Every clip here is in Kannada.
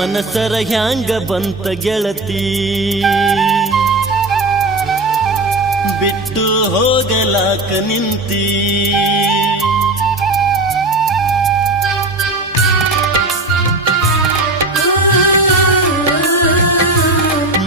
ಮನಸರ ಹ್ಯಾಂಗ ಬಂತ ಗೆಳತಿ ಬಿಟ್ಟು ಹೋಗಲಾಕ ನಿಂತಿ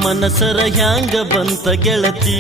ಮನಸರ ಹ್ಯಾಂಗ ಬಂತ ಗೆಳತಿ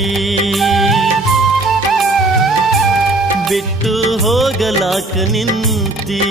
ಬಿಟ್ಟು ಹೋಗಲಾಕ ನಿಂತಿ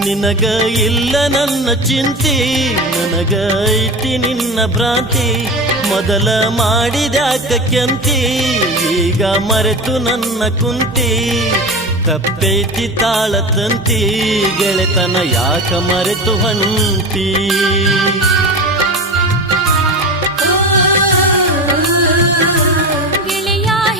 ನಿನಗ ಇಲ್ಲ ನನ್ನ ಚಿಂತಿ ನನಗ ಐತಿ ನಿನ್ನ ಭ್ರಾಂತಿ ಮೊದಲ ಮಾಡಿದ್ಯಾಕ ಕೆಂತಿ ಈಗ ಮರೆತು ನನ್ನ ಕುಂತಿ ತಪ್ಪೈತಿ ತಾಳ ತಂತಿ ಗೆಳೆತನ ಯಾಕ ಮರೆತು ಹೊಂಟಿ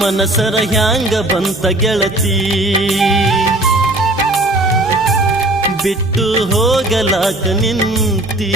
ಮನಸರ ಹ್ಯಾಂಗ ಬಂತ ಗೆಳತಿ ಬಿಟ್ಟು ಹೋಗಲಾಕ ನಿಂತಿ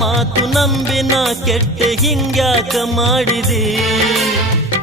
ಮಾತು ನಂಬಿನ ಕೆಟ್ಟೆ ಹಿಂಗ್ಯಾಕ ಮಾಡಿದಿ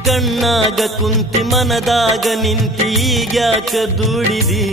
ಕಣ್ಣಾಗ ಕುಂತಿ ಮನದಾಗ ನಿಂತಿ ಈಗ್ಯಾಕ ದುಡಿದಿ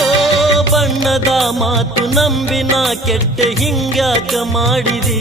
ಓ ಬಣ್ಣದ ಮಾತು ನಂಬಿನ ಕೆಟ್ಟೆ ಹಿಂಗ್ಯಾಕ ಮಾಡಿದಿ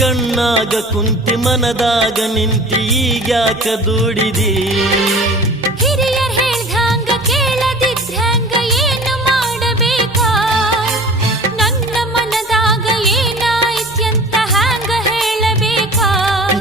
ಕಣ್ಣಾಗ ಕುಂತಿ ಮನದಾಗ ನಿಂತಿ ಈಗ್ಯಾಕ ದುಡಿದಿ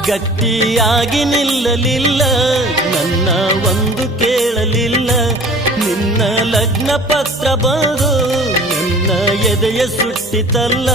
ಗಟ್ಟಿಯಾಗಿ ನಿಲ್ಲಲಿಲ್ಲ ನನ್ನ ಒಂದು ಕೇಳಲಿಲ್ಲ ನಿನ್ನ ಲಗ್ನ ಪತ್ರ ಬಂದು ನನ್ನ ಎದೆಯ ಸುಟ್ಟಿತಲ್ಲ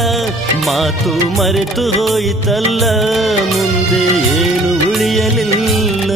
ಮಾತು ಮರೆತು ಹೋಯಿತಲ್ಲ ಮುಂದೆ ಏನು ಉಳಿಯಲಿಲ್ಲ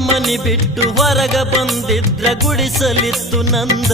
ಮನಿ ಬಿಟ್ಟು ಹೊರಗ ಬಂದಿದ್ರ ಗುಡಿಸಲಿತ್ತು ನಂದ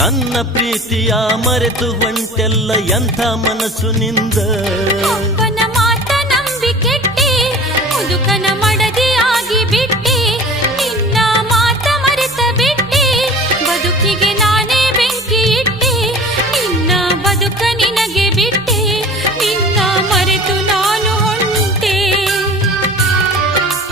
ನನ್ನ ಪ್ರೀತಿಯ ಮರೆತು ಹೊಂಟೆಲ್ಲ ಎಂಥ ಮನಸ್ಸು ನಿಂದ ಮಾತ ನಂಬಿ ಕೆಟ್ಟಿ ಮುದುಕನ ಮಡದಿ ಆಗಿ ಬಿಟ್ಟಿ ನಿನ್ನ ಮಾತ ಮರೆತ ಬಿಟ್ಟಿ ಬದುಕಿಗೆ ನಾನೇ ಬೆಂಕಿ ಇಟ್ಟಿ ನಿನ್ನ ಬದುಕ ನಿನಗೆ ಬಿಟ್ಟಿ ನಿನ್ನ ಮರೆತು ನಾನು ಹೊಂಟೆ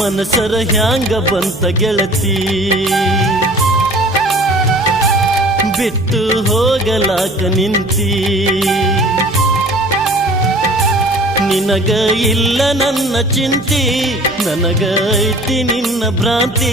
ಮನಸರ ಹ್ಯಾಂಗ ಬಂತ ಗೆಳತಿ ಬಿಟ್ಟು ಹೋಗಲಾಕ ನಿಂತಿ ನಿನಗ ಇಲ್ಲ ನನ್ನ ಚಿಂತಿ ನನಗ ಐತಿ ನಿನ್ನ ಭ್ರಾಂತಿ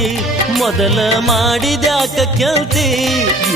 ಮೊದಲ ಮಾಡಿದ್ಯಾಕ ಕೇಳ್ತಿ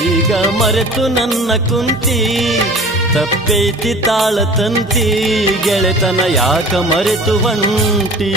ಈಗ ಮರೆತು ನನ್ನ ಕುಂತಿ ತಪ್ಪೈತಿ ತಾಳ ತಂತಿ ಗೆಳೆತನ ಯಾಕ ಮರೆತು ಹೊಂಟಿ